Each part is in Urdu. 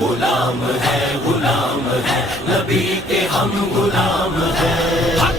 غلام ہے غلام ہے نبی کے ہم غلام ہیں،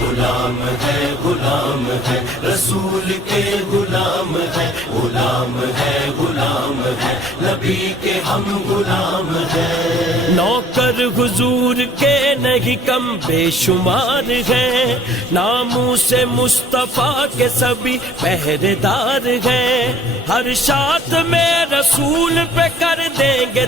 غلام ہے غلام ہے رسول کے غلام ہے، غلام ہے غلام ہے نبی کے ہم غلام ہیں، نوکر حضور کے نہیں کم بے شمار ہیں، ناموں سے مصطفیٰ کے سبھی پہرے دار ہیں، ہر شات میں رسول پہ کر دیں گے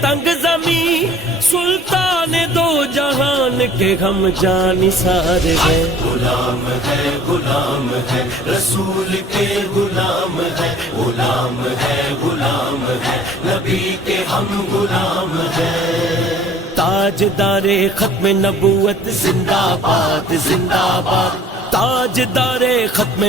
تنگ زمین، سلطان دو جہان کے ہم جانثار ہیں، غلام ہے رسول کے غلام ہے، غلام ہے نبی کے ہم غلام ہیں، تاجدار ختم نبوت زندہ باد زندہ باد، تاجدار ختم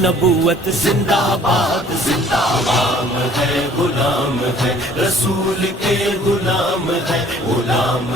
نبوت زندہ باد زندہ باد، غلام ہے رسول کے غلام ہے، غلام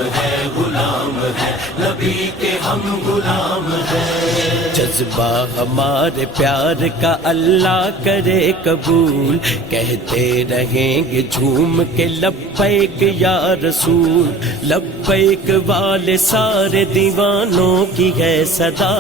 ہے نبی کے ہم غلام ہیں، جذبہ ہمارے پیار کا اللہ کرے قبول، کہتے رہیں گے جھوم کے لبیک یا رسول، لبیک والے سارے دیوانوں کی ہے صدا،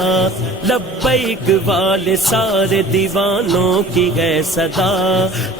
لبیک والے سارے دیوانوں کی ہے صدا،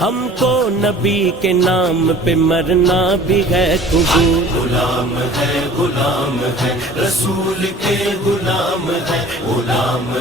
ہم کو نبی کے نام پہ مرنا بھی ہے قبول، غلام ہے رسول کے غلام ہے، غلام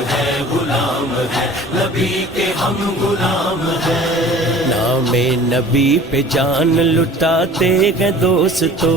ہے نبی کے ہم غلام ہیں، نام نبی پہ جان لٹاتے ہیں دوستو،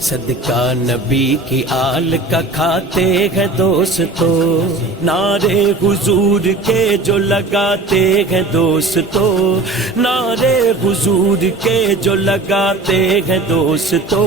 صدقہ نبی کی آل کا کھاتے ہیں دوستو، نعرے حضور کے جو لگاتے ہیں دوستو، نعرے حضور کے جو لگاتے ہیں دوستو،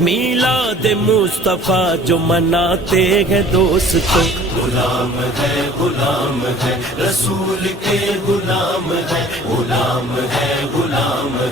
میلاد مصطفیٰ جو مناتے ہیں دوستو، غلام ہے رسول کے غلام ہے، غلام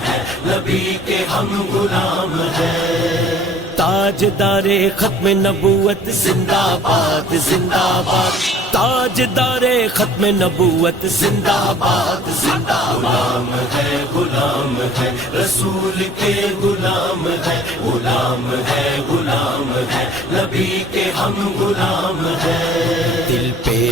ہے نبی کے ہم غلام ہیں، تاجدار ختم نبوت زندہ باد زندہ باد، تاجدار ختم نبوت زندہ باد زندہ باد، غلام ہے رسول کے غلام ہے، غلام ہے نبی کے ہم غلام ہیں، دل پہ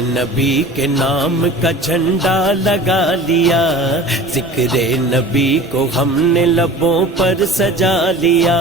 نبی کے نام کا جھنڈا لگا لیا، ذکر نبی کو ہم نے لبوں پر سجا لیا،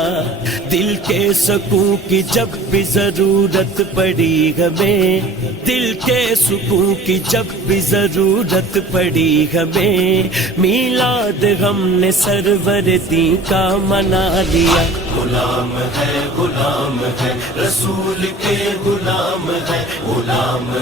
دل کے سکون کی جب بھی ضرورت پڑی ہمیں، دل کے سکون کی جب بھی ضرورت پڑی ہمیں، میلاد ہم نے سرور دین کا منا لیا، غلام ہے رسول کے غلام ہے، غلام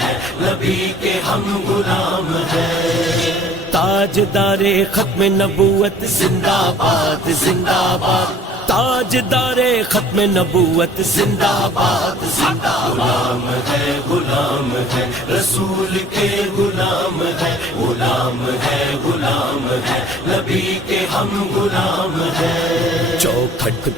ہے نبی کے ہم غلام ہیں، تاجدار ختم نبوت زندہ باد زندہ باد، تاجدار ختم نبوت زندہ باد زندہ باد، غلام ہے رسول کے غلام ہے، غلام ہے نبی کے ہم غلام ہیں، چوکھٹ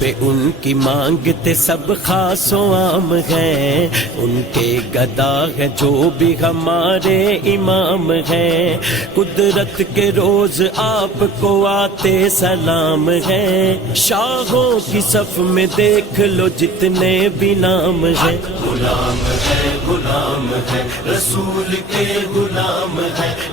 پہ ان کی مانگتے سب خاص و عام ہیں، ان کے گدا ہے جو بھی ہمارے امام ہیں، قدرت کے روز آپ کو آتے سلام ہیں، شاہوں کی صف میں دیکھ لو جتنے بھی نام ہیں، غلام ہے رسول کے غلام ہے،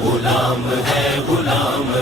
غلام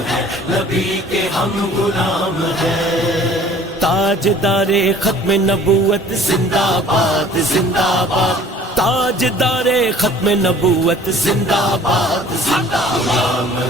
ہے نبی کے ہم غلام ہیں، تاجدار ختم نبوت زندہ باد زندہ باد، تاجدار ختم نبوت زندہ باد زندہ باد،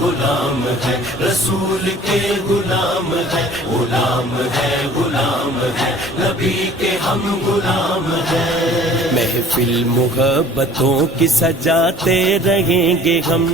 غلام ہے رسول کے غلام ہے، غلام ہے نبی کے ہم غلام ہیں، محفل محبتوں کی سجاتے رہیں گے ہم،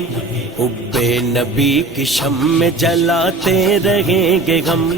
حب نبی کی شمع جلاتے رہیں گے ہم،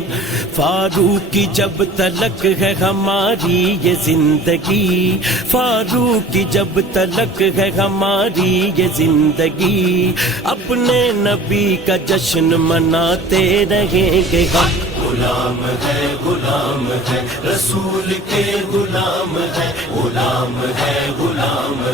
فاروق کی جب تلک ہے ہماری یہ زندگی، فاروق کی جب تلک ہے ہماری یہ زندگی، اپنے نبی کا جشن مناتے رہیں گے ہم، غلام ہے رسول کے غلام ہے، غلام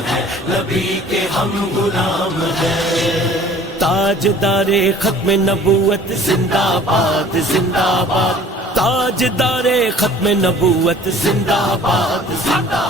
ہے نبی کے ہم غلام ہیں، تاجدار ختم نبوت زندہ باد زندہ باد، تاجدار ختم نبوت زندہ باد زندہ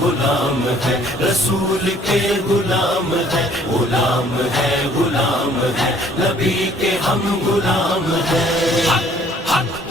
غلام ہے رسول کے غلام ہے غلام ہے نبی کے ہم غلام ہیں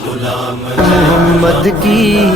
غلام محمد کی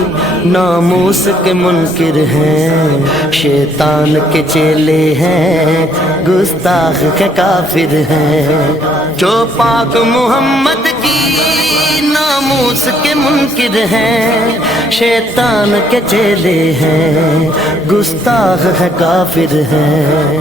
ناموس کے منکر ہیں، شیطان کے چیلے ہیں، گستاخ کے کافر ہیں۔ جو پاک محمد کی ناموس کے منکر ہیں، شیطان کے چیلے ہیں، گستاخ ہے کافر ہیں۔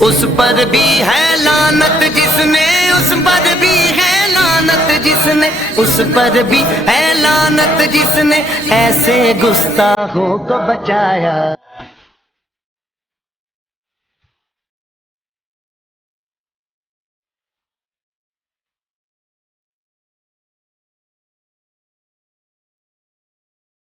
اس پر بھی ہے لعنت جس نے، اس پر بھی ہے لعنت جس نے، اس پر بھی ہے لعنت جس نے ایسے گستاخوں کو بچایا۔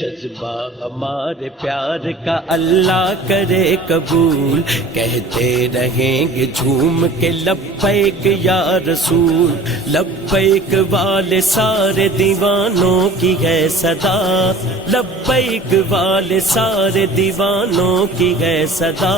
جذبہ ہمارے پیار کا اللہ کرے قبول، کہتے رہیں گے جھوم کے لبیک یا رسول۔ لبیک والے سارے دیوانوں کی ہے صدا، لبیک والے سارے دیوانوں کی ہے صدا۔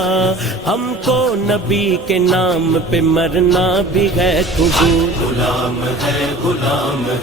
ہم کو نبی کے نام پہ مرنا بھی ہے قبول۔ غلام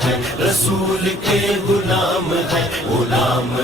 ہے رسول کے غلام ہے غلام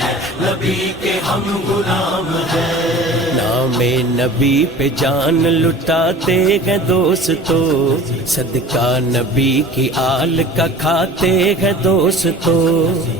ہے نبی کے ہم غلام ہیں۔ نام نبی پہ جان لٹاتے ہیں دوستو، صدقہ نبی کی آل کا کھاتے ہیں دوستو۔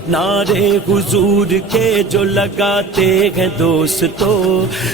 نعرے حضور کے جو لگاتے ہیں دوستو،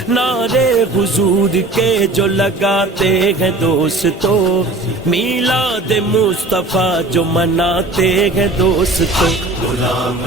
نعرے حضور کے جو لگاتے ہیں دوستو، میلاد مصطفیٰ جو مناتے ہیں دوستو۔ غلام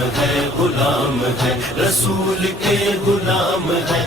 ہے رسول کے غلام ہے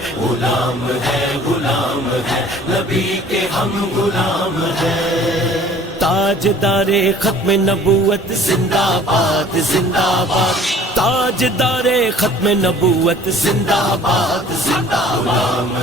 نبی کے ہم غلام ہیں۔ تاجدار ختم نبوت زندہ باد زندہ باد، تاجدار ختم نبوت زندہ باد زندہ باد۔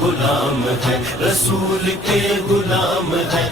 غلام ہے رسول کے غلام ہے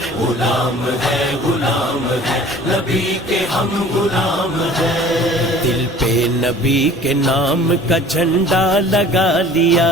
نبی کے ہم غلام ہیں۔ دل پہ نبی کے نام کا جھنڈا لگا لیا،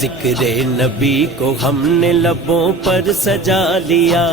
ذکر نبی کو ہم نے لبوں پر سجا لیا۔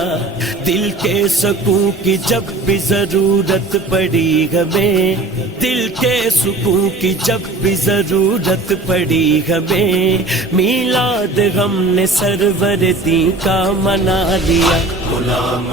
دل کے سکون کی جب بھی ضرورت پڑی ہمیں، دل کے سکون کی جب بھی ضرورت پڑی ہمیں، میلاد ہم نے سرور دین کا منا لیا۔ غلام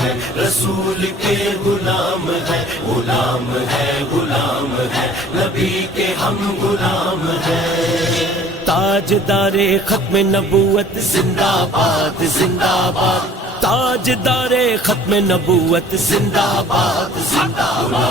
ہے رسول کے غلام ہے نبی نبی کے ہم غلام ہیں تاجدار ختم نبوت زندہ باد زندہ باد تاجدار ختم نبوت زندہ باد زندہ باد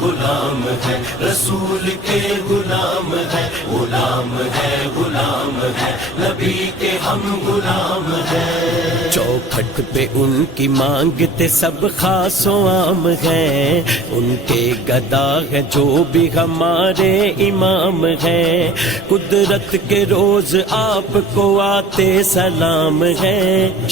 غلام ہے رسول کے غلام ہے غلام ہے نبی کے ہم غلام ہیں چوکھٹ پہ ان کی مانگتے سب خاص و عام ہیں ان کے گدا ہے جو بھی ہمارے امام ہیں قدرت کے روز آپ کو آتے سلام ہیں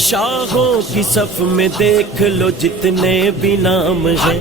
شاہوں کی صف میں دیکھ لو جتنے بھی نام ہیں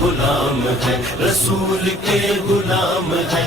غلام ہے رسول کے غلام ہے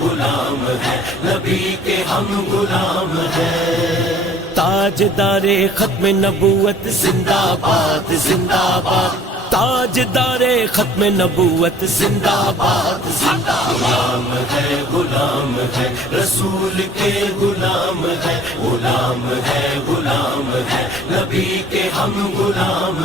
غلام ہے نبی کے ہم غلام ہیں تاجدار ختم نبوت زندہ باد زندہ باد تاجدار ختم نبوت زندہ باد زندہ باد غلام ہے رسول کے غلام ہے غلام ہے نبی کے ہم غلام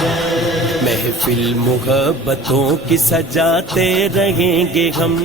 ہیں محفل محبتوں کی سجاتے رہیں گے ہم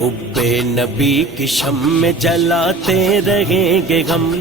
حب نبی کی شمع جلاتے رہیں گے ہم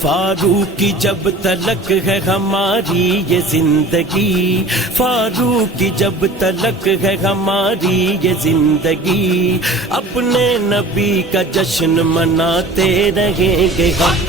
فاروق کی جب تلک ہے ہماری یہ زندگی فاروق کی جب تلک ہے ہماری یہ زندگی اپنے نبی کا جشن مناتے رہیں گے ہم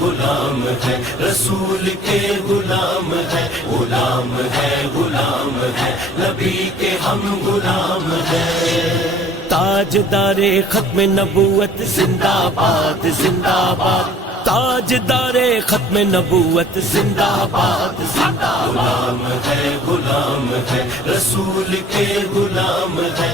غلام ہے رسول کے غلام ہے غلام ہے نبی کے ہم غلام ہیں تاجدار ختم نبوت زندہ باد زندہ باد تاجدار ختم نبوت زندہ باد زندہ باد غلام ہے رسول کے غلام ہے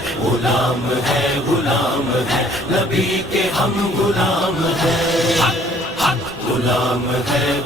غلام ہے نبی کے ہم غلام ہیں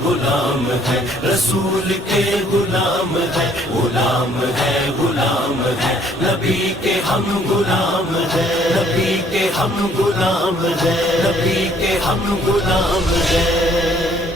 غلام ہے رسول کے غلام ہے غلام ہے نبی کے ہم غلام ہیں نبی کے ہم غلام ہیں نبی کے ہم غلام ہیں